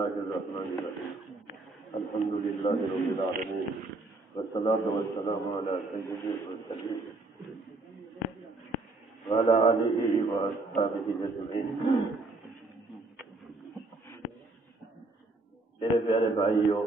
الله الرحمن الرحيم الحمد لله رب العالمين والصلاة والسلام على سيد المرسلين وعلى آله وأصحابه أجمعين. میرے پیارے بھائیوں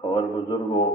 اور بزرگوں،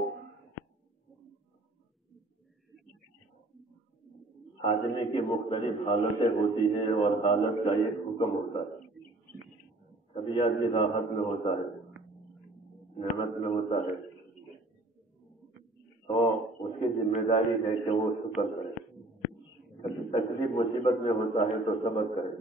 آدمی کی مختلف حالتیں ہوتی ہیں اور حالت کا ایک حکم ہوتا ہے. کبھی آدمی راحت میں ہوتا ہے، نعمت میں ہوتا ہے، تو اس کی ذمہ داری ہے کہ وہ شکر کرے. کبھی تکلیف مصیبت میں ہوتا ہے تو صبر کرے،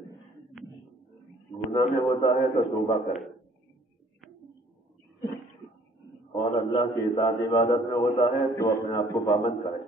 گناہ میں ہوتا ہے تو توبہ کرے، اور اللہ کی اطاعت عبادت میں ہوتا ہے تو اپنے آپ کو پابند کرے.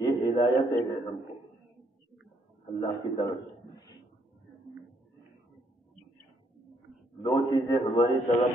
یہ ہدایتیں ہیں ہم کو اللہ کی طرف سے. دو چیزیں ہماری طرف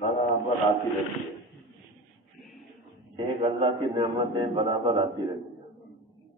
برابر آتی رہتی ہے. ایک اللہ کی نعمتیں برابر آتی رہتی ہیں.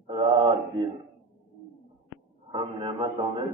رات دن ہم نعمتوں میں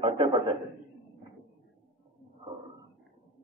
پٹے پٹے ہیں.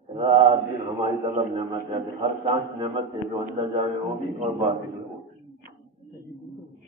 رات دن ہماری طرف نعمت ہے. ہر سانس نعمت ہے، جو اندر جاوے وہ بھی اور باہر نکلے وہ بھی.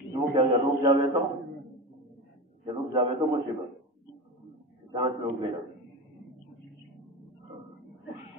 کیوں کہ اگر رک جاوے تو مصیبت، سانس رک گیا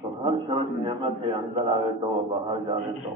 تو ہر سانس نعمت ہے. اندر آئے تو باہر جاوے تو.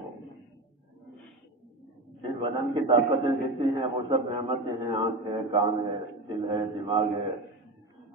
اس بدن کی طاقتیں جتنی ہیں وہ سب نعمتیں ہیں. آنکھ ہے، کان ہے، دل ہے، دماغ ہے،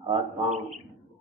ہاتھ پاؤں.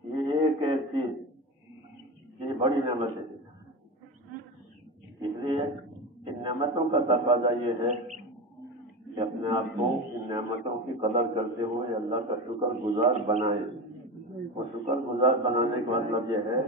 یہ ایک ایک چیز یہ بڑی نعمت ہے. اس لیے ان نعمتوں کا تقاضا یہ ہے کہ اپنے آپ کو ان نعمتوں کی قدر کرتے ہوئے اللہ کا شکر گزار بنائیں. اور شکر گزار بنانے کا مطلب یہ ہے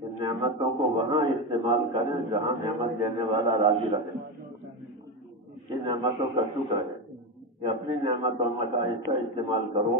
کہ نعمتوں کو وہاں استعمال کریں جہاں نعمت دینے والا راضی رہے. ان نعمتوں کا شکر ہے کہ اپنی نعمتوں کا ایسا استعمال کرو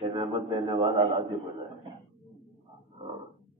کہ نعمت دینے والا راضی ہو جائے.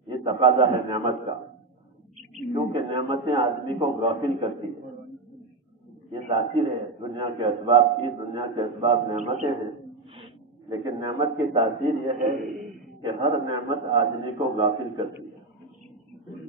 یہ تقاضا ہے نعمت کا، کیونکہ نعمتیں آدمی کو غافل کرتی ہیں. یہ تاثیر ہے دنیا کے اسباب کی. دنیا کے اسباب نعمتیں ہیں، لیکن نعمت کی تاثیر یہ ہے کہ ہر نعمت آدمی کو غافل کرتی ہے.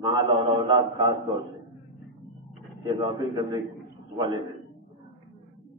مال اور اولاد خاص طور سے یہ غافل کرنے والے ہیں.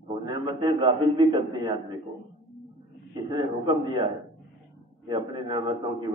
تو نعمتیں غافل بھی کرتی ہیں آدمی کو. اس نے حکم دیا ہے کہ اپنی نعمتوں کی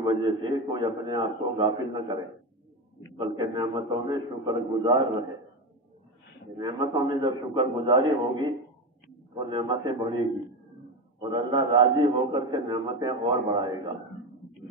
وجہ سے کوئی اپنے آپ کو غافل نہ کرے، بلکہ نعمتوں میں شکر گزار رہے. نعمتوں میں جب شکر گزاری ہوگی تو نعمتیں بڑھے گی اور اللہ راضی ہو کر کے نعمتیں اور بڑھائے گا.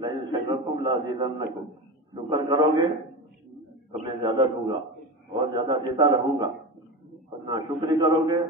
لئن شکرتم لازیدنکم، شکر کرو گے تو میں زیادہ دوں گا اور زیادہ دیتا رہوں گا. اور ناشکری کرو گے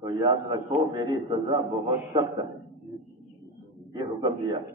تو یاد رکھو میری سزا بہت سخت ہے. یہ حکم دیا ہے.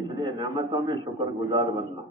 اس لیے نعمتوں میں شکر گزار بننا،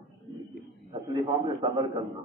تکلیفوں میں صبر کرنا.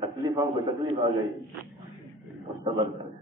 تکلیف آ گئی تو صبر کریں.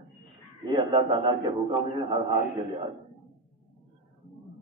یہ اللہ تعالیٰ کے حکم ہے ہر حال کے لحاظ سے.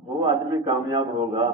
وہ آدمی کامیاب ہوگا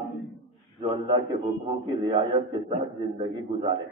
جو اللہ کے حکموں کی رعایت کے ساتھ زندگی گزارے.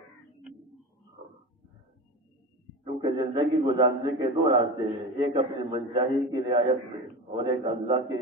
کیونکہ زندگی گزارنے کے دو راستے ہیں، ایک اپنی منشاہی کی رعایت میں اور ایک اللہ کی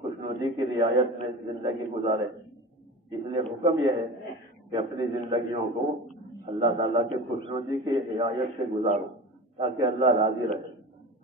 خوشنودی کی رعایت میں زندگی گزارے. اس لیے حکم یہ ہے کہ اپنی زندگیوں کو اللہ تعالیٰ کے خوشنودی کی رعایت سے گزارو تاکہ اللہ راضی رہے.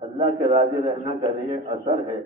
اللہ کے راضی رہنا کا یہ اثر ہے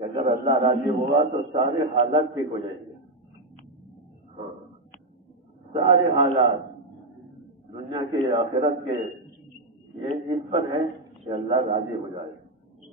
کہ اگر اللہ راضی ہوا تو سارے حالات ٹھیک ہو جائیں گے. سارے حالات دنیا کے آخرت کے یہ اس پر ہے کہ اللہ راضی ہو جائے.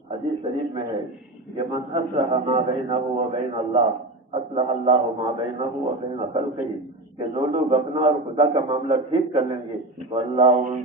حدیث شریف میں ہے کہ من اصلح ما بینہ وبین اللہ اصلح اللہ ما بینہ وبین خلقہ، کہ جو لوگ اپنا اور خدا کا معاملہ ٹھیک کر لیں گے تو اللہ ان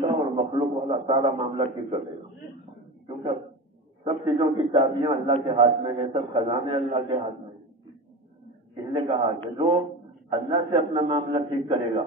کا اور مخلوق والا سارا معاملہ ٹھیک کر دے گا. کیونکہ سب چیزوں کی چابیاں اللہ کے ہاتھ میں ہیں، سب خزانے اللہ کے ہاتھ میں ہیں. اس نے کہا کہ جو اللہ سے اپنا معاملہ ٹھیک کرے گا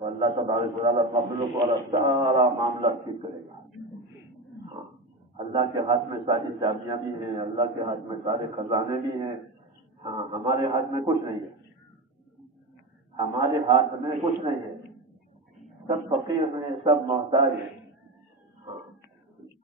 تو اللہ تبارک و تعالیٰ مخلوق والا سارا معاملہ ٹھیک کرے گا. اللہ کے ہاتھ میں ساری چابیاں بھی ہیں، اللہ کے ہاتھ میں سارے خزانے بھی ہیں. ہمارے ہاتھ میں کچھ نہیں ہے. ہمارے ہاتھ میں کچھ نہیں ہے. سب فقیر ہیں، سب محتاج ہیں.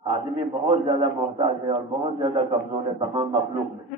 آدمی بہت زیادہ محتاج ہے اور بہت زیادہ کمزور ہے تمام مخلوق میں.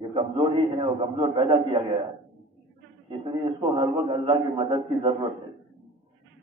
یہ کمزور ہی ہے اور کمزور پیدا کیا گیا ہے. اس لیے اس کو ہر وقت اللہ کی مدد کی ضرورت ہے.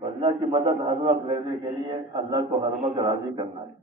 تو اللہ کی مدد ہر وقت لینے کے لیے اللہ کو ہر وقت راضی کرنا ہے.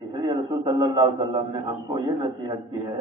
اس لیے رسول صلی اللہ علیہ وسلم نے ہم کو یہ نصیحت کی ہے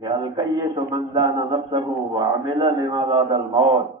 کہ الکیس من دان نفسہ وعمل لما بعد الموت.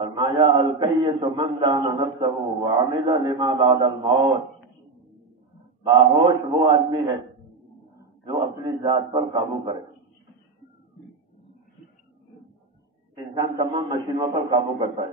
فرمایا الکیس من دان نفسہ وعمل لما بعد الموت. باہوش وہ آدمی ہے جو اپنی ذات پر قابو کرے. انسان تمام مشینوں پر قابو کرتا ہے،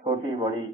چھوٹی بڑی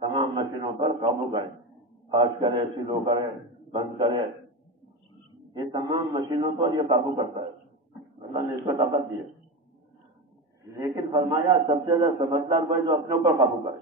تمام مشینوں پر قابو کرے. فاش کرے، سلو کرے، بند کرے، یہ تمام مشینوں پر یہ قابو کرتا ہے. اللہ نے اس کو طاقت دی ہے. لیکن فرمایا سب سے زیادہ سمجھدار وہ جو اپنے اوپر قابو کرے.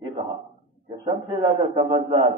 یہ کہا کہ سب سے زیادہ سمجھدار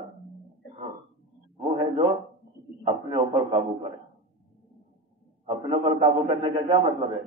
وہ ہے جو اپنے اوپر قابو کرے. اپنے اوپر قابو کرنے کا کیا مطلب ہے؟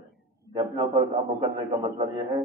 کہ اپنے اوپر قابو کرنے کا مطلب یہ ہے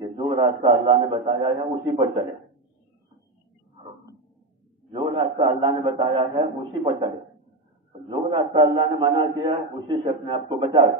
کہ جو راستہ اللہ نے بتایا ہے اسی پر چلے. جو راستہ اللہ نے بتایا ہے اسی پر چلے. جو راستہ اللہ نے منع کیا ہے اسی سے اپنے آپ کو بچائے.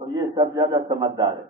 تو یہ سب زیادہ سمجھدار ہے.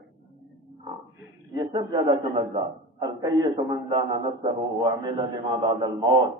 یہ سب زیادہ سمجھدار. الکیس من دان نفسہ وعمل لما بعد الموت.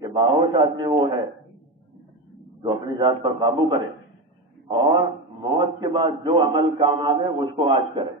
کہ باہوش آدمی وہ ہے جو اپنی ذات پر قابو کرے اور موت کے بعد جو عمل کام آئے اس کو آج کرے.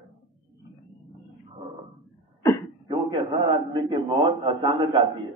کیونکہ ہر آدمی کی موت اچانک آتی ہے.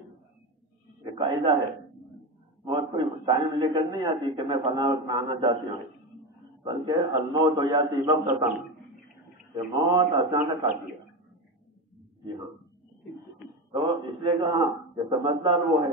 یہ قاعدہ ہے. موت کوئی ٹائم لے کر نہیں آتی کہ میں فلاں وقت میں آنا چاہتی ہوں، بلکہ الموت یاتی بغتۃ، کہ موت اچانک آتی ہے. جی ہاں. تو اس لیے کہا کہ سمجھدار وہ ہے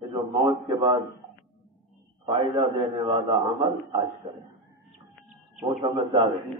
کہ جو موت کے بعد فائدہ دینے والا عمل آج کرے. وہ سمجھدار ہے.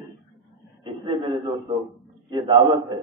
اس لیے میرے دوستو یہ دعوت ہے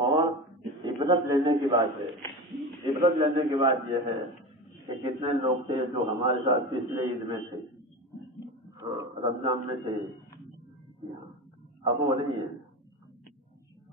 اور عبرت لینے کی بات ہے. عبرت لینے کی بات یہ ہے کہ کتنے لوگ تھے جو ہمارے ساتھ پچھلے عید میں تھے، رمضان میں تھے، اب وہ نہیں ہے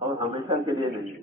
اور ہمیشہ کے لیے نہیں ہے.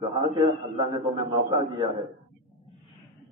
کہا کہ اللہ نے تمہیں موقع دیا ہے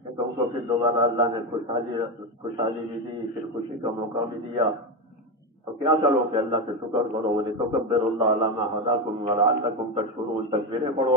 کہ تم کو پھر دوبارہ اللہ نے خوشحالی بھی دی، پھر خوشی کا موقع بھی دیا. تو کیا کرو کہ اللہ سے شکر کرو. وَلِتُكَبِّرُوا اللَّهَ عَلَىٰ مَا هَدَاكُمْ وَلَعَلَّكُمْ تَشْكُرُونَ. تکبیریں پڑھو،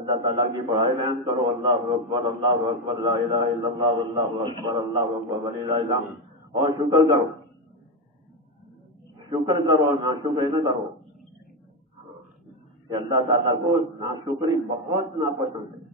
اللہ تعالیٰ کی بڑائی بیان کرو. اللہ اکبر، اللہ اکبر، لا الہ الا اللہ، اللہ اکبر، اللہ اکبر وَلِلَّهِ الْحَمْدُ. اور شکر کرو. شکر کرو، ناشکری نہ کرو. کہ اللہ تعالیٰ کو ناشکری بہت ناپسند ہے.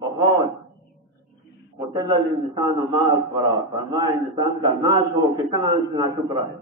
بہت. قتل الانسان ما اکفرہ. فرمایا انسان کا ناش ہو کتنا ناشکرا ہے.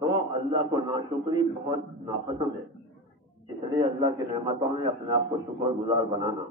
تو اللہ کو ناشکری بہت ناپسند ہے. اس لیے اللہ کی نعمتوں میں اپنے آپ کو شکر گزار بنانا.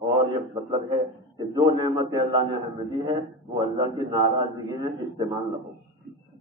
اور یہ مطلب ہے کہ جو نعمتیں اللہ نے ہمیں دی ہے وہ اللہ کی ناراضگی میں استعمال نہ ہو.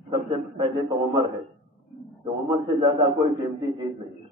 سب سے پہلے تو عمر ہے کہ عمر سے زیادہ کوئی قیمتی چیز نہیں ہے.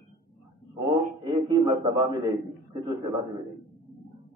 وہ ایک ہی مرتبہ ملے گی، پھر دوسرے بعد ملے گی.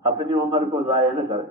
اپنی عمر کو ضائع نہ کرے،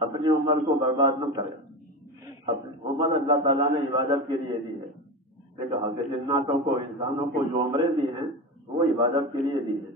اپنی عمر کو برباد نہ کرے. اپنی عمر اللہ تعالیٰ نے عبادت کے لیے دی ہے. دیکھو کہ جناتوں کو، انسانوں کو جو عمریں دی ہیں وہ عبادت کے لیے دی ہیں.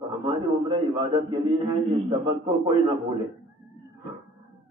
تو ہماری عمریں عبادت کے لیے ہیں. اس سبق کو کوئی نہ بھولے،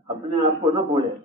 اپنے آپ کو نہ بھولے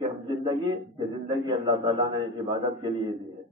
کہ ہم زندگی اللہ تعالیٰ نے عبادت کے لیے دی ہے.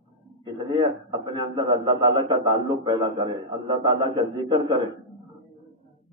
اس لیے اپنے اندر اللہ تعالیٰ کا تعلق پیدا کریں، اللہ تعالیٰ کا ذکر کریں،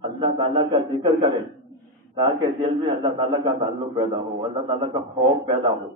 اللہ تعالیٰ کا ذکر کریں تاکہ دل میں اللہ تعالیٰ کا تعلق پیدا ہو، اللہ تعالیٰ کا خوف پیدا ہو.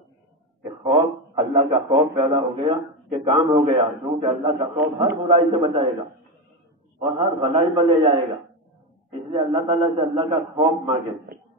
کہ خوف، اللہ کا خوف پیدا ہو گیا کہ کام ہو گیا. کیونکہ اللہ کا خوف ہر برائی سے بچائے گا اور ہر بھلائی پر لے جائے گا. اس لیے اللہ تعالیٰ سے اللہ کا خوف مانگے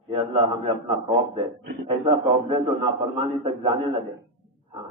کہ اللہ ہمیں اپنا خوف دے. ایسا خوف دے تو نافرمانی تک جانے نہ دے.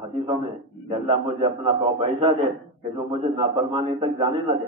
حدیثوں میں کہ اللہ مجھے اپنا خوف ایسا دے کہ جو مجھے نافرمانی تک جانے نہ دے.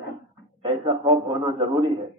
ایسا خوف ہونا ضروری ہے.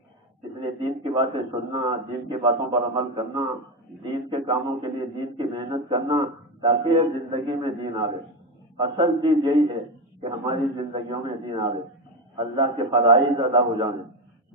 اس لیے دین کی باتیں سننا، دین کی باتوں پر عمل کرنا، دین کے کاموں کے لیے دین کی محنت کرنا تاکہ زندگی میں دین آوے. اصل چیز یہی ہے کہ ہماری زندگیوں میں دین آوے، اللہ کے فرائض ادا ہو جانے.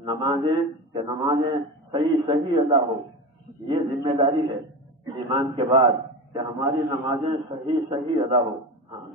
نمازیں صحیح ادا ہو، یہ ذمہ داری ہے. ایمان کے بعد کہ ہماری نمازیں صحیح ادا ہو،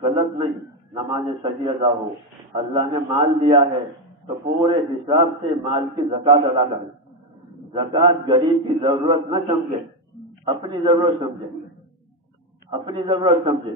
غلط نہیں، نمازیں صحیح ادا ہو. اللہ نے مال دیا ہے تو پورے حساب سے مال کی زکوٰۃ ادا کریں. زکوٰۃ غریب کی ضرورت نہ سمجھے، اپنی ضرورت سمجھے، اپنی ضرورت سمجھے.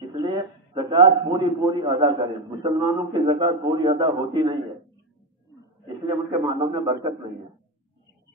اس لیے زکوٰۃ پوری ادا کریں. مسلمانوں کی زکوٰۃ پوری ادا ہوتی نہیں ہے، اس لیے ان کے مالوں میں برکت نہیں ہے.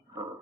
ہاں،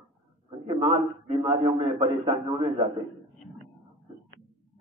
ان کے مال بیماریوں میں، پریشانیوں میں جاتے ہیں.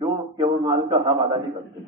کیوں کہ وہ مال کا حق ادا نہیں کرتے.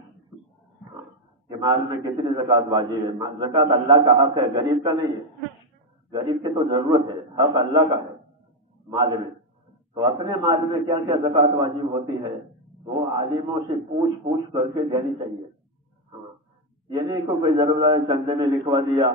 ہاں، کہ مال میں کتنی زکوٰۃ واجب ہے. زکوٰۃ اللہ کا حق ہے، غریب کا نہیں ہے. غریب کی تو ضرورت ہے، حق اللہ کا ہے مال میں. تو اپنے مال میں کیا کیا زکوٰۃ واجب ہوتی ہے وہ عالموں سے پوچھ کر کے دینی چاہیے. ہاں، یہ نہیں کہ کوئی ضرورت ہے چندے میں لکھوا دیا.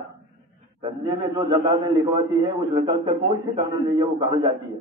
چندے میں جو زکوٰۃیں لکھواتی ہے اس زکوٰۃ کا کوئی ٹھکانا نہیں ہے، وہ کہاں جاتی ہے.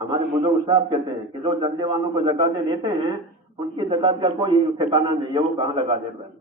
ہمارے بزرگ صاحب کہتے ہیں کہ جو چندے والوں کو زکوٰۃیں دیتے ہیں ان کی زکوٰۃ کا کوئی ٹھکانا نہیں ہے، وہ کہاں لگا دیتے ہیں.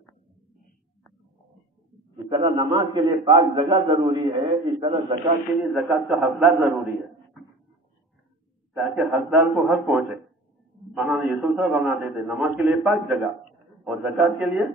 اس طرح نماز کے لیے پاک جگہ ضروری ہے، اس طرح زکوٰۃ کے لیے زکوٰۃ کا حقدار ضروری ہے تاکہ حقدار کو حق پہنچے. مولانا یوسف صاحب بناتے تھے نماز کے لیے پاک جگہ اور زکوٰۃ کے لیے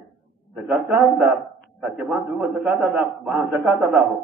زکوٰۃ کا حقدار، تاکہ وہاں زکوٰۃ ادا ہو.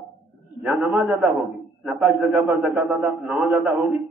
جہاں نماز ادا ہوگی ناپاک جگہ پر زکوٰۃ ادا نماز ادا ہوگی،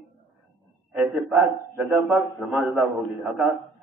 ایسے پاک جگہ پر نماز ادا ہوگی.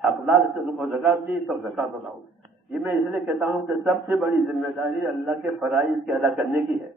حقدار کو زکوٰۃ دی تو زکوٰۃ ادا ہوگی. یہ میں اس لیے کہتا ہوں کہ سب سے بڑی ذمہ داری اللہ کے فرائض کے ادا کرنے کی ہے.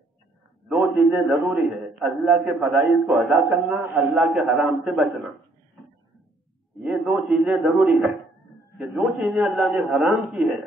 دو چیزیں ضروری ہے، اللہ کے فرائض کو ادا کرنا، اللہ کے حرام سے بچنا. یہ دو چیزیں ضروری ہے کہ جو چیزیں اللہ نے حرام کی ہے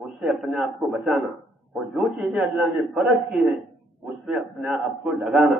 اس سے اپنے آپ کو بچانا، اور جو چیزیں اللہ نے فرض کی ہیں اس میں اپنے آپ کو لگانا.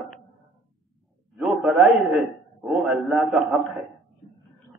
جو فرائض ہے وہ اللہ کا حق ہے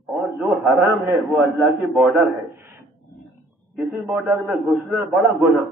اور جو حرام ہے وہ اللہ کی بارڈر ہے. کسی بارڈر میں گھسنا بڑا گناہ.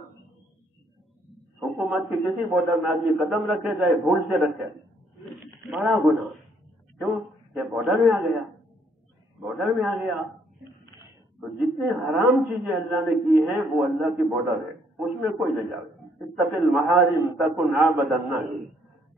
حکومت کی کسی بارڈر میں آدمی قدم رکھے چاہے بھول سے رکھے بڑا گناہ. کیوں کہ بارڈر میں آ گیا. تو جتنی حرام چیزیں اللہ نے کی ہیں وہ اللہ کی بارڈر ہے، اس میں کوئی نہ جائے. اتق المحارم تکن عبد الناس،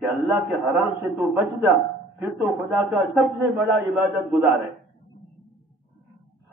کہ اللہ کے حرام سے تو بچ جا، پھر تو خدا کا سب سے بڑا عبادت گزار ہے.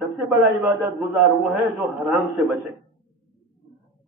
سب سے بڑا عبادت گزار وہ ہے جو حرام سے بچے.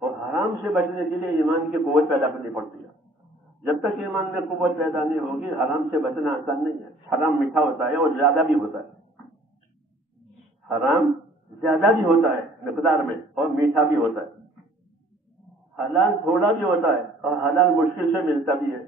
اور حرام سے بچنے کے لیے ایمان کی قوت پیدا کرنی پڑتی ہے. جب تک ایمان میں قوت پیدا نہیں ہوگی حرام سے بچنا آسان نہیں ہے. حرام میٹھا ہوتا ہے اور زیادہ بھی ہوتا ہے. حرام زیادہ بھی ہوتا ہے مقدار میں اور میٹھا بھی ہوتا ہے. حلال تھوڑا بھی ہوتا ہے اور حلال مشکل سے ملتا بھی ہے.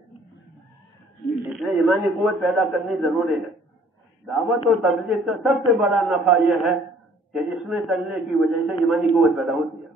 اس لیے ایمانی قوت پیدا کرنی ضروری ہے. دعوت اور تبلیغ کا سب سے بڑا نفع یہ ہے کہ اس میں چلنے کی وجہ سے ایمانی قوت پیدا ہوتی ہے.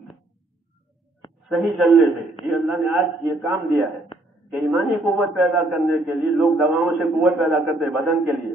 صحیح چلنے سے یہ اللہ نے آج یہ کام دیا ہے کہ ایمانی قوت پیدا کرنے کے لیے لوگ دواؤں سے قوت پیدا کرتے ہیں بدن کے لیے.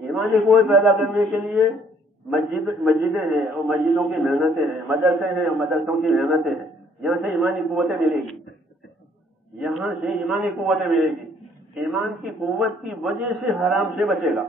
ایمانی قوت پیدا کرنے کے لیے مسجدیں ہیں اور مسجدوں کی محنتیں ہیں، مدرسے ہیں اور مدرسوں کی محنتیں ہیں. یہاں سے ایمانی قوتیں ملے گی، یہاں سے ایمانی قوتیں ملے گی. ایمان کی قوت کی وجہ سے حرام سے بچے گا.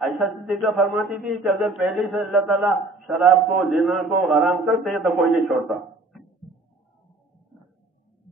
ایسا صدیقہ فرماتی تھی کہ اگر پہلے سے اللہ تعالیٰ شراب کو زنا کو حرام کرتے تو کوئی نہیں چھوڑتا.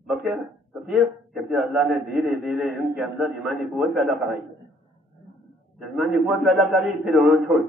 بلکہ تو پھر اللہ نے دھیرے دھیرے ان کے اندر ایمانی قوت پیدا کرائی. ایمانی قوت پیدا کری پھر انہوں نے چھوڑ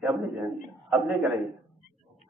کہ اب نہیں کریں گے.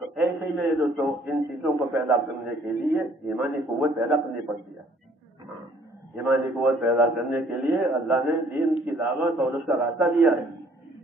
تو ایسے ہی میرے دوستوں ان چیزوں کو پیدا کرنے کے لیے ایمانی قوت پیدا کرنی پڑتی ہے. ایمانی قوت پیدا کرنے کے لیے اللہ نے دین کی دعوت اور اس کا راستہ دیا ہے.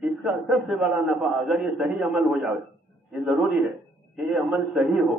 اس کا سب سے بڑا نفع اگر یہ صحیح عمل ہو جائے، یہ ضروری ہے کہ یہ عمل صحیح ہو،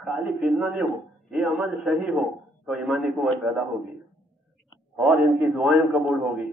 خالی پھرنا نہیں ہو. یہ عمل صحیح ہو تو ایمانی قوت پیدا ہوگی اور ان کی دعائیں قبول ہوگی.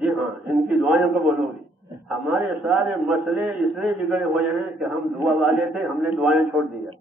جی ہاں، ان کی دعائیں قبول ہوگی. ہمارے سارے مسئلے اس لیے بگڑے ہوئے ہیں کہ ہم دعا والے تھے، ہم نے دعائیں چھوڑ دی ہیں.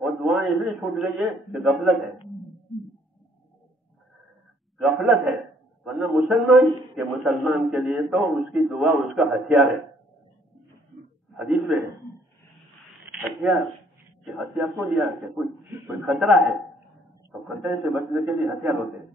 اور دعائیں اس لیے چھوٹ گئی ہے کہ غفلت ہے. ورنہ مسلمان کے لیے تو اس کی دعا اس کا ہتھیار ہے. حدیث میں ہے ہتھیار، کہ ہتھیار کو دیا کہ کوئی خطرہ ہے تو خطرے سے بچنے کے لیے ہتھیار ہوتے ہیں.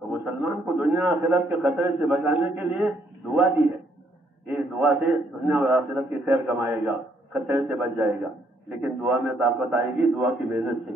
تو مسلمان کو دنیا آخرت کے خطرے سے بچانے کے لیے دعا دی ہے. یہ دعا سے دنیا اور آخرت کی خیر کمائے گا، خطرے سے بچ جائے گا. لیکن دعا میں طاقت آئے گی دعا کی محنت سے،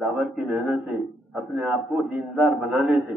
دعوت کی محنت سے، اپنے آپ کو دیندار بنانے سے.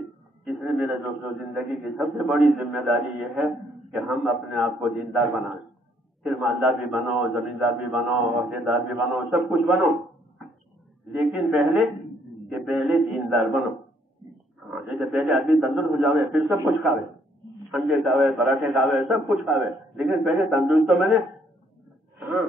اس لیے میرے دوستوں جو زندگی کی سب سے بڑی ذمہ داری یہ ہے کہ ہم اپنے آپ کو دیندار بنائیں. پھر مالدار بھی بنو, زمیندار بھی بنو, عہدے دار بھی بنو, سب کچھ بنو, لیکن پہلے دیندار بنو. ہاں, جیسے پہلے آدمی تندرست ہو جاوے پھر سب کچھ کھاوے, انڈے کھاوے, پراٹھے کھاوے, سب کچھ کھاوے, لیکن پہلے تندرست تو بنے. ہاں,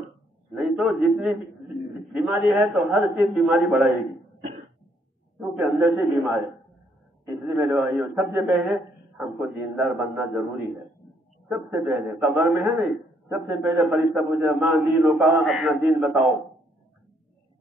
نہیں تو جتنی بیماری ہے تو ہر چیز بیماری بڑھائے گی, کیونکہ اندر سے بیمار ہے. اس لیے میرے بھائیو, سب سے پہلے ہم کو دیندار بننا ضروری ہے. سب سے پہلے قبر میں ہے نہیں, سب سے پہلے فرشتہ پوچھے ماں دینوں کا, اپنا دین بتاؤ.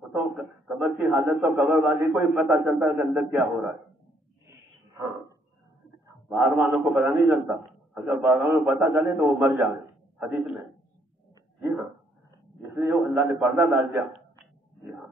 تو قبر کی حالت تو قبر والے کو ہی پتا چلتا ہے کہ اندر کیا ہو رہا ہے. ہاں, باہر والوں کو پتا نہیں چلتا. اگر باہر والوں کو پتا چلے تو وہ مر جائیں حدیث میں. جی ہاں, اس لیے اللہ نے پردہ ڈال دیا. جی ہاں,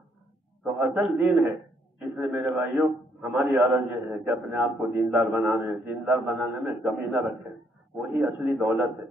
تو اصل دین ہے. اس لیے میرے بھائیوں, ہماری عرض یہ ہے کہ اپنے آپ کو دیندار بنانے میں کمی نہ رکھیں. وہی اصلی دولت ہے,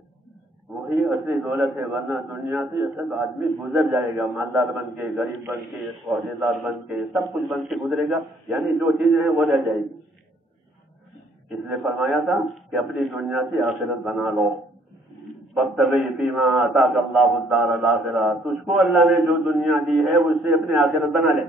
وہی اصلی دولت ہے. ورنہ دنیا سے سب آدمی گزر جائے گا, مالدار بن کے, غریب بن کے, عہدے دار بن کے, سب کچھ بن کے گزرے گا. یعنی جو چیزیں ہیں وہ رہ جائے گی. اس لیے فرمایا تھا کہ اپنی دنیا سے آخرت بنا لو. وابتغ فیما آتاک اللہ الدار الآخرہ, تجھ کو اللہ نے جو دنیا دی ہے اس سے اپنی آخرت بنا لے.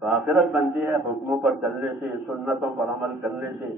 تو آخرت بنتی ہے حکموں پر چلنے سے, سنتوں پر عمل کرنے سے,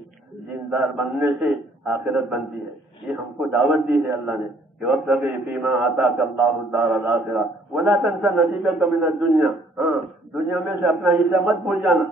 دیندار بننے سے آخرت بنتی ہے. یہ ہم کو دعوت دی ہے اللہ نے کہ وابتغ فیما آتاک اللہ الدار الآخرہ ولا تنس نصیبک من الدنیا. ہاں, دنیا میں سے اپنا حصہ مت بھول جانا.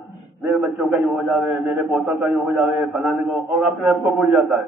میرے بچوں کا یوں ہو جاوے, میرے پوتوں کا یوں ہو جاوے, فلانے کو, اور اپنے آپ کو بھول جاتا ہے.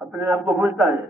اپنے آپ کو بھولتا ہے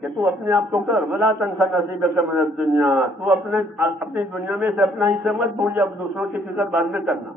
کہ تو اپنے آپ کو کر. ولا تنس نصیبک من الدنیا, تو اپنی دنیا میں سے اپنا حصہ مت بھول جا. دوسروں کی فکر بعد میں کرنا,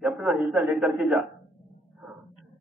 کہ اپنا حصہ لے کر کے جا.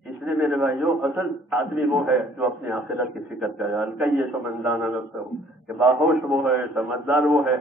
اس لیے میرے بھائیو, اصل آدمی وہ ہے جو اپنی آخرت کی فکر کرے. الکیس من دان نفسہ, کہ باہوش وہ ہے, سمجھدار وہ ہے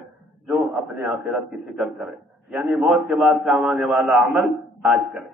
جو اپنے آخرت کی فکر کرے. یعنی موت کے بعد کام آنے والا عمل آج کرے.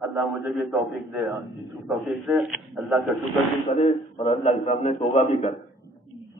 اللہ مجھے بھی توفیق دے, اللہ کا شکر بھی کرے اور اللہ کے سامنے توبہ بھی کرے.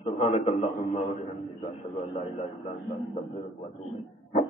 سبحانک اللہم و بحمدک, اشہد ان لا الہ الا انت, استغفرک و اتوب الیک.